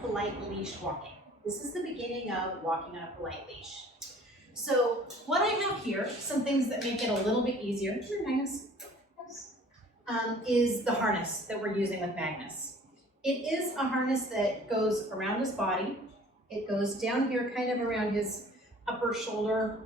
Polite leash walking. This is the beginning of walking on a polite leash. So what I have here, some things that make it a little bit easier, is the harness that we're using with Magnus. It is a harness that goes around his body. It goes down here, kind of around his upper shoulder,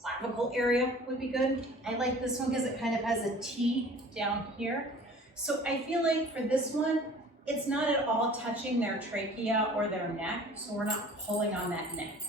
clavicle area would be good. I like this one because it kind of has a T down here. So I feel like for this one, it's not at all touching their trachea or their neck, so we're not pulling on that neck.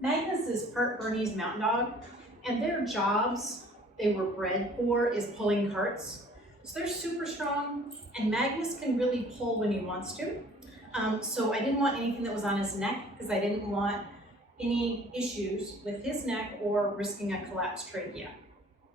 Magnus is part Bernese Mountain Dog, and their jobs they were bred for is pulling carts. So they're super strong, and Magnus can really pull when he wants to. So I didn't want anything that was on his neck because I didn't want any issues with his neck or risking a collapsed trachea.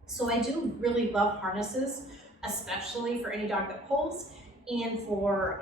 So I do really love harnesses, especially for any dog that pulls and for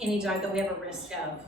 any dog that we have a risk of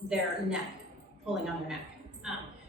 their neck, pulling on their neck.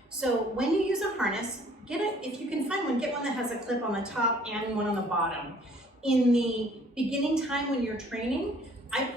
So when you use a harness, if you can find one, get one that has a clip on the top and one on the bottom. In the beginning time when you're training, I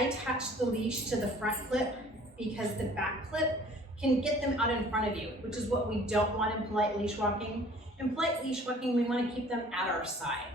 attach the leash to the front clip because the back clip can get them out in front of you, which is what we don't want in polite leash walking. In polite leash walking, we want to keep them at our side.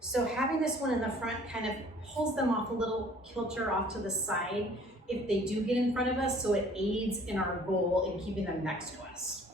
So having this one in the front kind of pulls them off a little kilter off to the side if they do get in front of us, so it aids in our goal in keeping them next to us.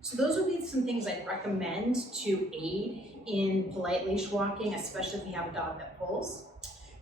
So those would be some things I'd recommend to aid in polite leash walking, especially if you have a dog that pulls.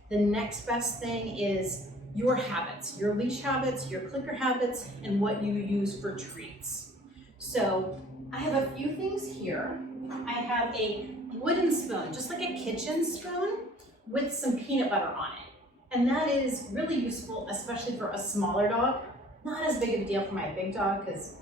The next best thing is your habits, your leash habits, your clicker habits, and what you use for treats. So I have a few things here. I have a wooden spoon, just like a kitchen spoon, with some peanut butter on it. And that is really useful, especially for a smaller dog. Not as big of a deal for my big dog because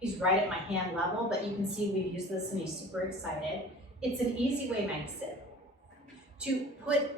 he's right at my hand level, but you can see we've used this and he's super excited. It's an easy way, Meg, sit, to put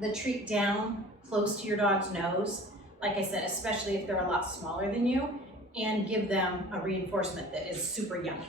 the treat down close to your dog's nose, like I said, especially if they're a lot smaller than you, and give them a reinforcement that is super yummy.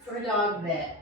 For a dog that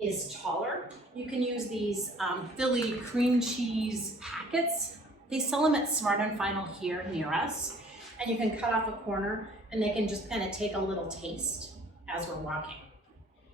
is taller, you can use these Philly cream cheese packets. They sell them at Smart and Final here near us, and you can cut off a corner and they can just kind of take a little taste as we're walking.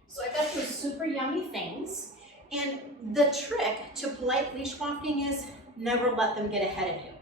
So I've got those super yummy things, and the trick to polite leash walking is never let them get ahead of you.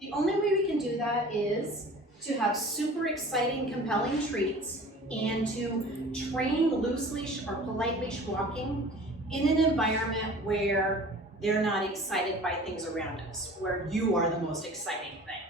The only way we can do that is to have super exciting, compelling treats and to train loose leash or polite leash walking in an environment where they're not excited by things around us, where you are the most exciting thing.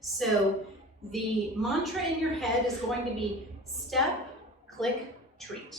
So the mantra in your head is going to be step, click, treat.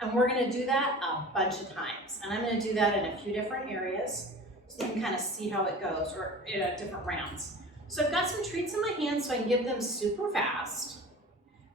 And we're gonna do that a bunch of times. And I'm gonna do that in a few different areas so you can kind of see how it goes, or in different rounds. So I've got some treats in my hand so I can give them super fast.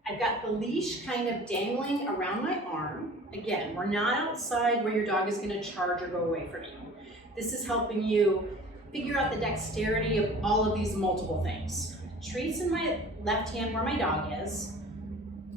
I've got the leash kind of dangling around my arm. Again, we're not outside where your dog is gonna charge or go away from you. This is helping you figure out the dexterity of all of these multiple things. Treats in my left hand where my dog is,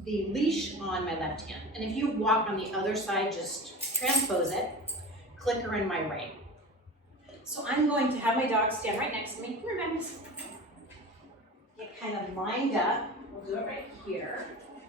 the leash on my left hand. And if you walk on the other side, just transpose it, clicker in my right. So I'm going to have my dog stand right next to me. Come here, Magnus. Get kind of lined up. We'll do it right here.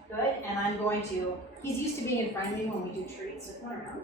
Good, and I'm going to, he's used to being in front of me when we do treats, so come around.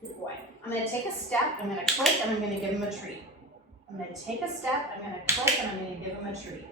Good boy. I'm gonna take a step, I'm gonna click, and I'm gonna give him a treat. I'm gonna take a step, I'm gonna click, and I'm gonna give him a treat.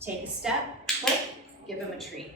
Take a step, click, give him a treat.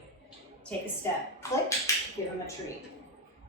Take a step, click, give him a treat.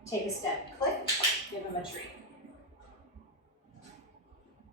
Take a step, click, give him a treat.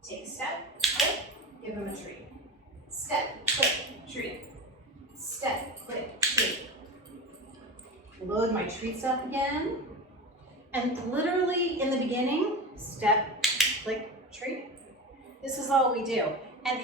Take a step, click, give him a treat. Step, click, treat. Step, click, treat. Load my treats up again. And literally in the beginning, step, click, treat. This is all we do. And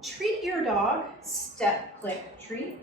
treat your dog, step, click, treat,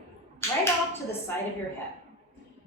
right off to the side of your head.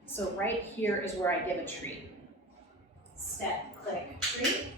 So right here is where I give a treat. Step, click, treat.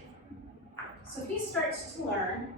So if he starts to learn,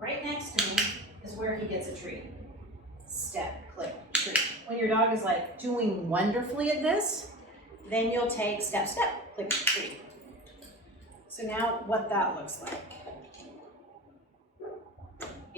right next to me is where he gets a treat. Step, click, treat. When your dog is like doing wonderfully at this, then you'll take step, step, click, treat. So now what that looks like.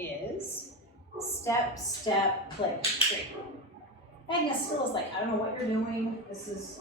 is step, step, click, treat. Magnus still is like, I don't know what you're doing. This is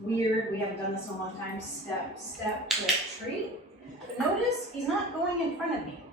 weird. We haven't done this in a long time. Step, step, click, treat. But notice he's not going in front of me.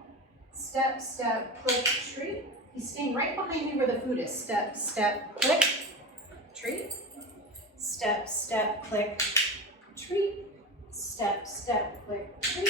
Step, step, click, treat. He's staying right behind me where the food is. Step, step, click, treat. Step, step, click, treat. Step, step, click, treat.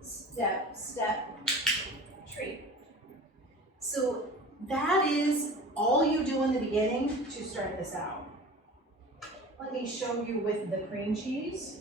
Step, step, treat. So that is all you do in the beginning to start this out. Let me show you with the cream cheese.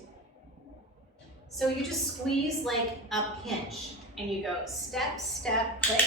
So you just squeeze like a pinch and you go step, step, click,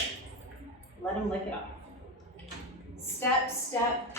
let him lick it off. Step, step,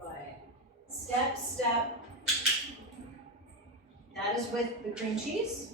click. Step, step. That is with the cream cheese.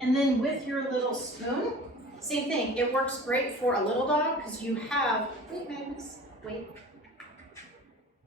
And then with your little spoon, same thing. It works great for a little dog because you have, wait Magnus, wait.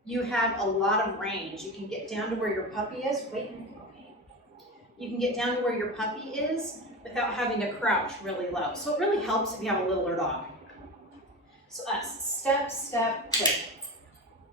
You have a lot of range. You can get down to where your puppy is. Wait, okay. You can get down to where your puppy is without having to crouch really low. So it really helps if you have a littler dog. So us, step, step, click,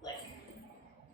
click.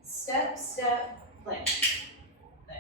Step, step, click, click.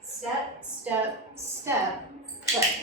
Step, step, step, click.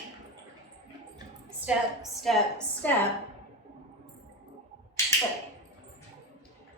Step, step, step, click.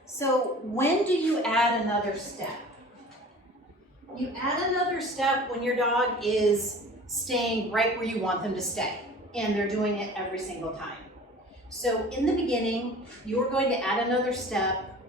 So when do you add another step? You add another step when your dog is staying right where you want them to stay, and they're doing it every single time. So in the beginning, you're going to add another step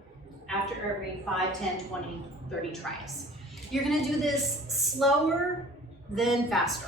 after every 5, 10, 20, 30 tries. You're gonna do this slower than faster.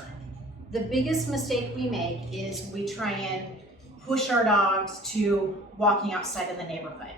The biggest mistake we make is we try and push our dogs to walking outside of the neighborhood.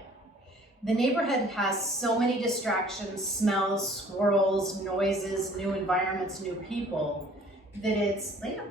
The neighborhood has so many distractions, smells, squirrels, noises, new environments, new people, that it's, lay down.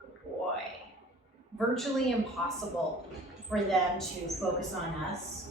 Good boy. Virtually impossible for them to focus on us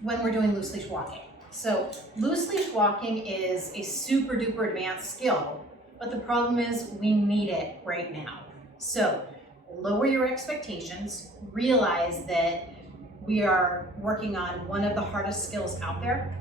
when we're doing loose leash walking. So loose leash walking is a super duper advanced skill, but the problem is we need it right now. So lower your expectations, realize that we are working on one of the hardest skills out there,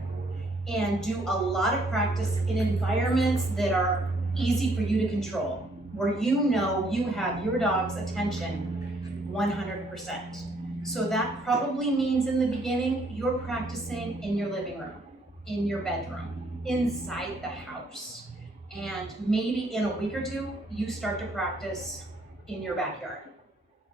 and do a lot of practice in environments that are easy for you to control, where you know you have your dog's attention 100%. So that probably means in the beginning, you're practicing in your living room, in your bedroom, inside the house. And maybe in a week or two, you start to practice in your backyard.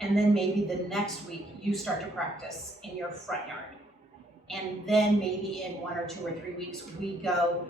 And then maybe the next week, you start to practice in your front yard. And then maybe in 1 or 2 or 3 weeks, we go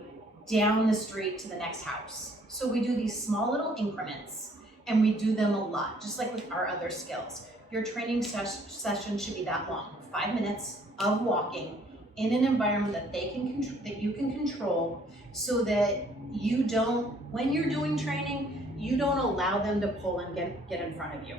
down the street to the next house. So we do these small little increments, and we do them a lot, just like with our other skills. Your training session should be that long, 5 minutes of walking in an environment that you can control, so that you don't, when you're doing training, you don't allow them to pull and get in front of you.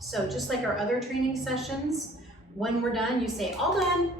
So just like our other training sessions, when we're done, you say, all done,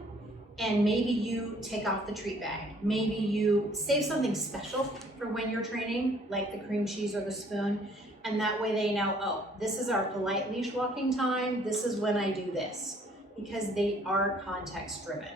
and maybe you take off the treat bag. Maybe you save something special for when you're training, like the cream cheese or the spoon, and that way they know, oh, this is our polite leash walking time, this is when I do this, because they are context driven.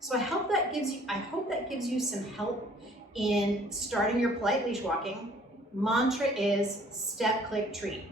So I hope that gives you some help in starting your polite leash walking. Mantra is step, click, treat.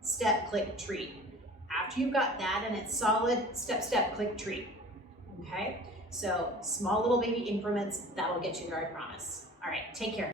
Step, click, treat. After you've got that and it's solid, step, step, click, treat. Okay? So small little baby increments, that'll get you there, I promise. All right, take care.